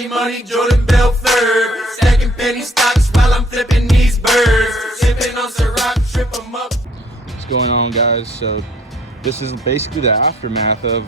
Dirty money, Jordan Belfort. Stacking penny stocks while I'm flipping these birds. Sipping on Ciroc, trip 'em up. What's going on, guys? So this is basically the aftermath of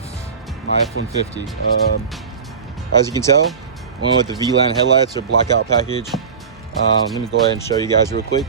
my F-150. As you can tell, I went with the V-line headlights or blackout package. Let me go ahead and show you guys real quick.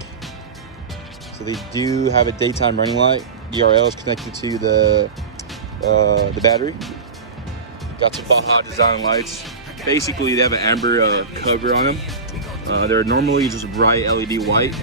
So they do have a daytime running light. DRL is connected to the battery. Got some Baja design lights. Basically, they have an amber cover on them. They're normally just bright LED white.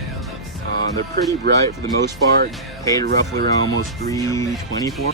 They're pretty bright for the most part. Paid roughly around almost $320 for.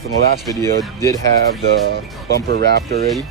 From the last video, did have the bumper wrapped already.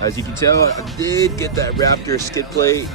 As you can tell, I did get that Raptor skid plate.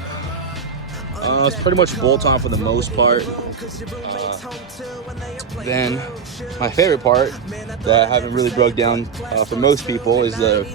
It's pretty much bolt-on for the most part. Then my favorite part that I haven't really broke down for most people is the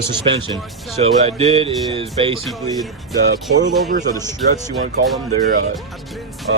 suspension. So what I did is basically the coilovers or the struts, you want to call them. They're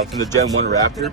from the Gen 1 Raptor.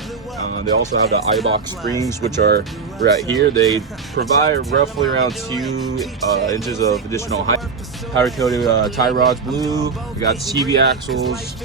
They also have the iBox springs, which are right here. They provide roughly around 2 inches of additional height. Powder-coated tie rods, blue. We got CV axles,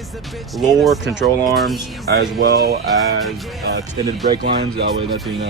lower control arms, as well as extended brake lines. That way nothing,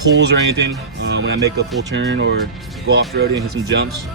pulls or anything when I make a full turn or go off-roading and hit some jumps.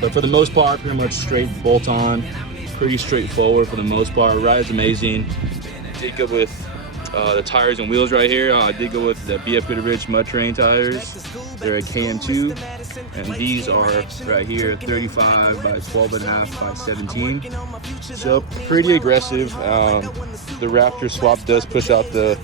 But for the most part, pretty much straight bolt-on, pretty straightforward for the most part. Ride's amazing. Did go with the tires and wheels right here. I did go with the BF Goodrich Mud Terrain tires. They're a KM2, and these are right here 35 by 12.5 by 17. So pretty aggressive. The Raptor swap does push out the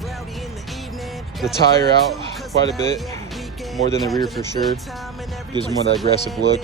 tire out quite a bit, more than the rear for sure. Gives more of that aggressive look.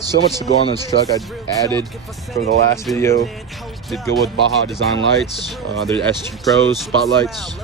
So much to go on this truck. I added from the last video. Did go with Baja design lights. They're S2 Pros spotlights.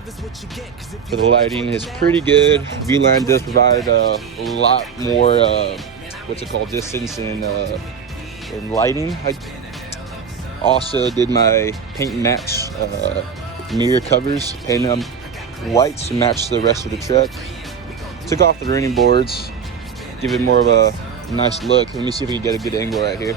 For the lighting is pretty good. V-line does provide a lot more distance in lighting. I also did my paint and match mirror covers, painted them white to match the rest of the truck. Took off the running boards, give it more of a nice look. Let me see if we can get a good angle right here.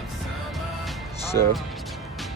So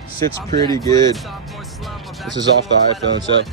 sits pretty good. This is off the iPhone, so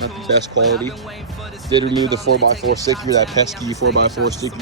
not the best quality. Did remove the 4x4 sticker, that pesky 4x4 sticker.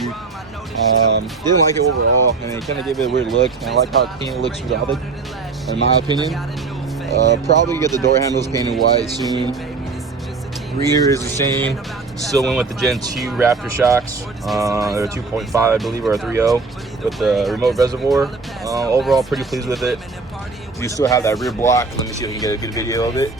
Didn't like it overall. I mean, it kind of gave it a weird look. And I like how clean it looks without it, in my opinion. Probably get the door handles painted white soon. Rear is the same. Still went with the Gen 2 Raptor shocks. They're a 2.5, I believe, or a 3.0 with the remote reservoir. Overall, pretty pleased with it. You still have that rear block. Let me see if I can get a good video of it.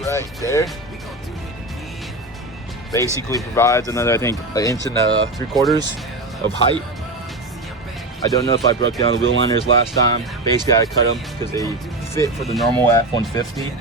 Right there. Basically provides another, I think, 1 inch and 3/4 of height. I don't know if I broke down the wheel liners last time. Basically, I cut them because they fit for the normal F-150.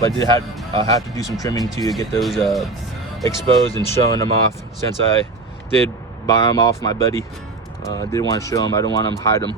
But I did have to do some trimming to get those exposed and showing them off, since I did buy them off my buddy. Didn't want to show them. I don't want them to hide them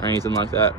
or anything like that.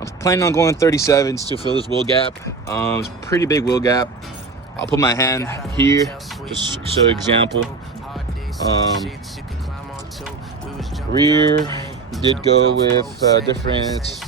I'm planning on going 37s to fill this wheel gap. It's a pretty big wheel gap. I'll put my hand here just to show example. Rear did go with different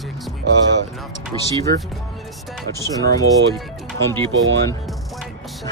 receiver. Just a normal Home Depot one.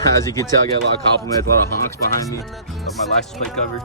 As you can tell, I get a lot of compliments, a lot of honks behind me of my license plate cover.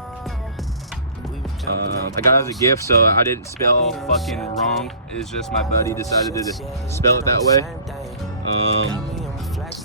I got it as a gift, so I didn't spell fucking wrong. It's just my buddy decided to spell it that way.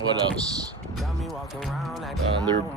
What else?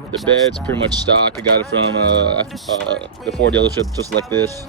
The bed's pretty much stock. I got it from the Ford dealership, just like this.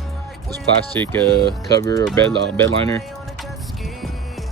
This plastic cover or bed liner.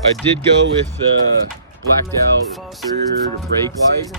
I did go with blacked out third brake light.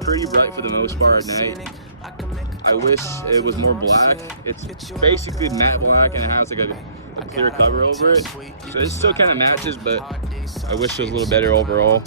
Pretty bright for the most part at night. I wish it was more black. It's basically matte black and it has like a clear cover over it. So it still kind of matches, but I wish it was a little better overall.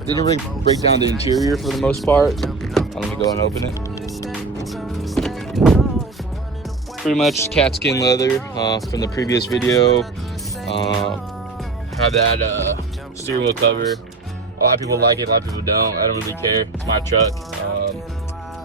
Didn't really break down the interior for the most part. Let me go and open it. Pretty much cat skin leather from the previous video. Have that steering wheel cover. A lot of people like it, a lot of people don't. I don't really care. It's my truck.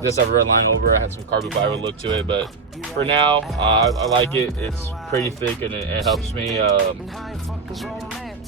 this have a red line over. I had some carbon fiber look to it, but for now, I like it. It's pretty thick and it helps me.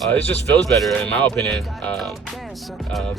It just feels better in my opinion.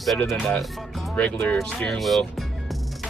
Better than that regular steering wheel.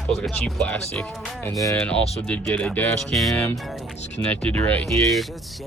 Feels like a cheap plastic. And then also did get a dash cam. It's connected right here. Just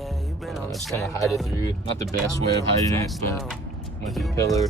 kind of hide it through. Not the best way of hiding it, but went through the pillar.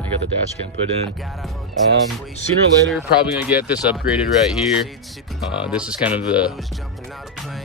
I got the dash cam put in. Sooner or later, probably gonna get this upgraded right here. This is kind of the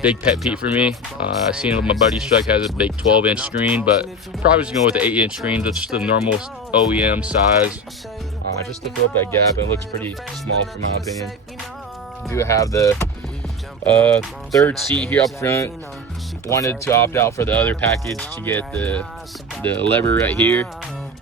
big pet peeve for me. I seen my buddy's truck has a big 12-inch screen, but probably just going with the 8-inch screen. That's just the normal OEM size, just to fill up that gap. It looks pretty small for my opinion. I do have the third seat here up front. Wanted to opt out for the other package to get the lever right here,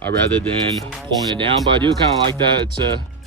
rather than pulling it down, but I do kind of like that. It's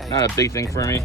not a big thing for me.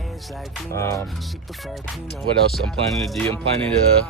What else I'm planning to do? I'm planning to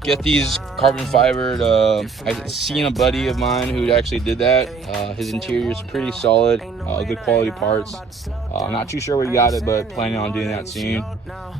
get these carbon fibered. I've seen a buddy of mine who actually did that. His interior is pretty solid, good quality parts. I'm not too sure where he got it, but planning on doing that soon.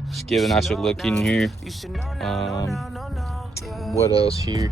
Just give a nicer look in here. What else here?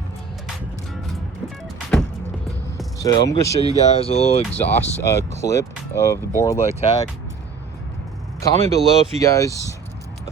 So I'm gonna show you guys a little exhaust clip of the Borla Attack. Comment below if you guys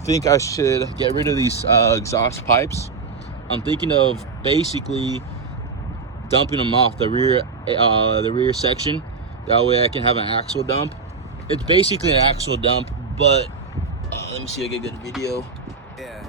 think I should get rid of these exhaust pipes. I'm thinking of basically dumping them off the rear section. That way I can have an axle dump. It's basically an axle dump, but let me see if I can get a good video. Yeah.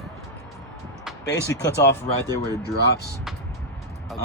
Basically cuts off right there where it drops. Okay.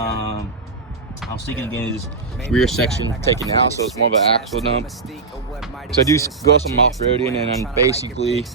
I was thinking again is rear section taken out, so it's more of an axle dump. So I do go some off-roading, and I'm basically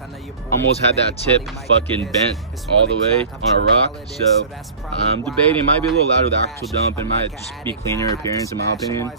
almost had that tip fucking bent all the way on a rock. So I'm debating, it might be a little louder with the axle dump, and might just be cleaner appearance in my opinion.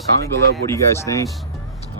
Comment below, what do you guys think?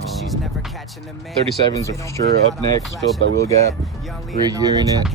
37s are for sure up next. Fill up that wheel gap, rear gearing it.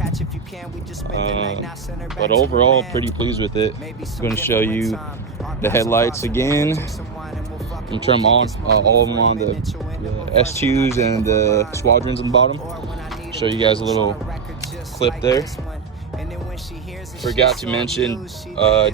But overall, pretty pleased with it. I'm going to show you the headlights again. I'm going to turn them on, all of them on, the S2s and the Squadrons on the bottom. Show you guys a little clip there. Forgot to mention,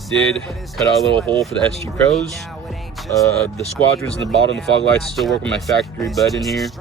did cut out a little hole for the S2 Pros. The Squadrons in the bottom, the fog lights still work with my factory bed in here.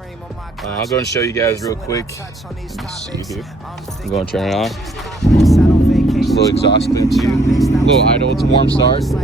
I'll go and show you guys real quick. Let me see here. I'm going to turn it on. Just a little exhaust clip too. A little idle, it's a warm start. This is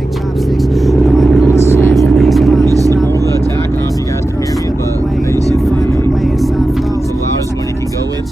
the whole Attack. I don't know if you guys can hear me, but basically it's the loudest one you can go with.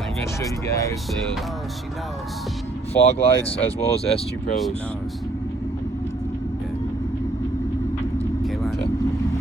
I'm going to show you guys the fog lights as well as S2 Pros. I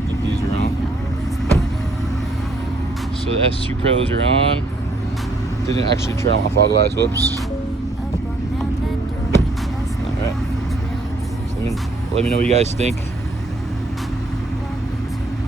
think these are on. So the S2 Pros are on. Didn't actually turn on my fog lights, whoops. Alright. So let me know what you guys think.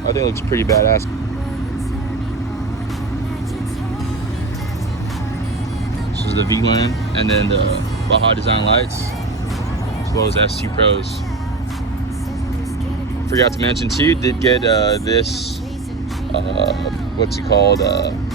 I think it looks pretty badass. This is the V-Land, and then the Baja Design lights, as well as S2 Pros. Forgot to mention too, did get this, what's it called,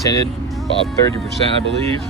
tinted, about 30% I believe.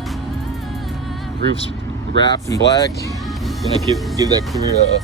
Roof's wrapped in black. Gonna give that clear,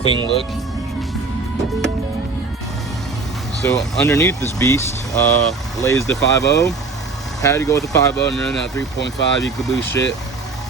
clean look. So underneath this beast lays the 5.0. Had to go with the 5.0 and run that 3.5 EcoBoost shit.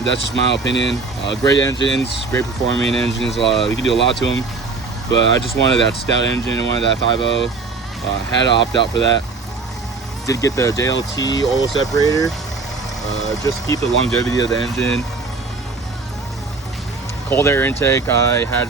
That's just my opinion. Great engines, great performing engines. You can do a lot to them. But I just wanted that stout engine, I wanted that 5.0. Had to opt out for that. Did get the JLT oil separator, just to keep the longevity of the engine. Cold air intake, I had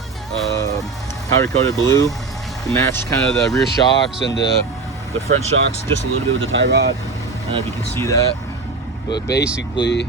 powder coated blue to match kind of the rear shocks and the front shocks, just a little bit with the tie rod. I don't know if you can see that. But basically,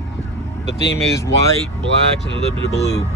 the theme is white, black, and a little bit of blue.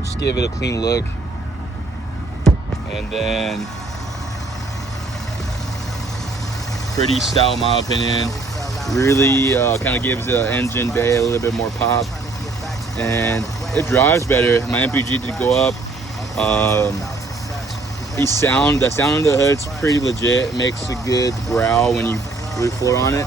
Just give it a clean look. And then pretty stout in my opinion. Really kind of gives the engine bay a little bit more pop, and it drives better. My MPG did go up. The sound under the hood's pretty legit. It makes a good growl when you really floor on it.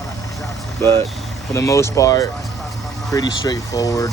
But for the most part, pretty straightforward.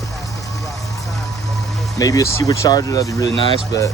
Maybe a supercharger, that'd be really nice, but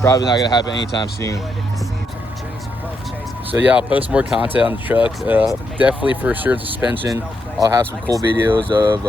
probably not gonna happen anytime soon. So yeah, I'll post more content on the truck. Definitely for sure suspension. I'll have some cool videos of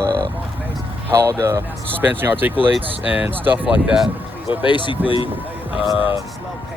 how the suspension articulates and stuff like that. But basically,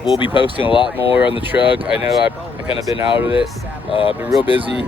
we'll be posting a lot more on the truck. I know I've kind of been out of it. I've been real busy.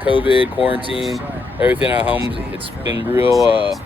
COVID, quarantine, everything at home. It's been real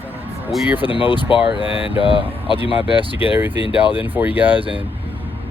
weird for the most part, and I'll do my best to get everything dialed in for you guys, and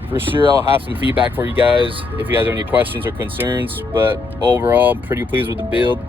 for sure I'll have some feedback for you guys if you guys have any questions or concerns. But overall, I'm pretty pleased with the build.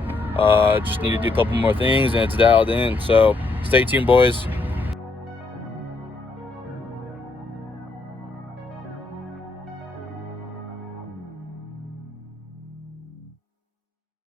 Just need to do a couple more things and it's dialed in. So stay tuned, boys.